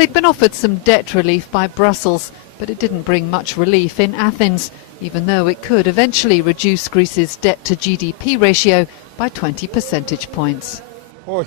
They'd been offered some debt relief by Brussels, but it didn't bring much relief in Athens, even though it could eventually reduce Greece's debt to GDP ratio by 20 percentage points. I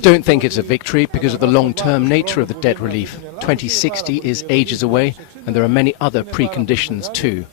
don't think it's a victory because of the long-term nature of the debt relief. 2060 is ages away, and there are many other preconditions too.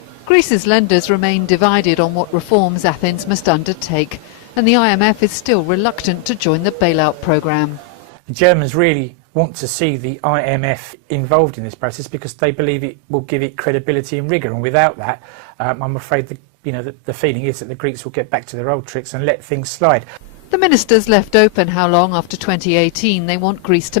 Greece's lenders remain divided on what reforms Athens must undertake, and the IMF is still reluctant to join the bailout programme. The Germans really want to see the IMF involved in this process because they believe it will give it credibility and rigour, and without that, I'm afraid the feeling is that the Greeks will get back to their old tricks and let things slide. The ministers left open how long after 2018 they want Greece to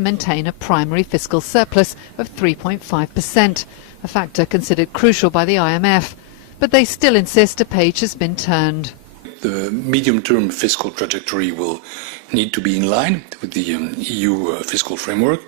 maintain a primary fiscal surplus of 3.5%, a factor considered crucial by the IMF. But they still insist a page has been turned. The medium-term fiscal trajectory will need to be in line with the EU fiscal framework,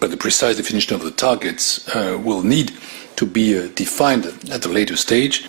but the precise definition of the targets will need to be defined at a later stage.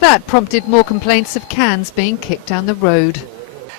That prompted more complaints of cans being kicked down the road.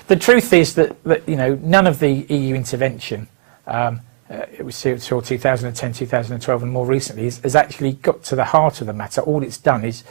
The truth is that none of the EU intervention, it was till 2010, 2012 and more recently, has actually got to the heart of the matter. All it's done is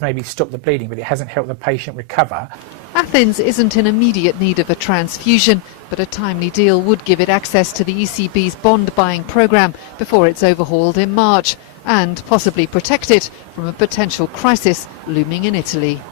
maybe stop the bleeding, but it hasn't helped the patient recover. Athens isn't in immediate need of a transfusion, but a timely deal would give it access to the ECB's bond-buying programme before it's overhauled in March, and possibly protect it from a potential crisis looming in Italy.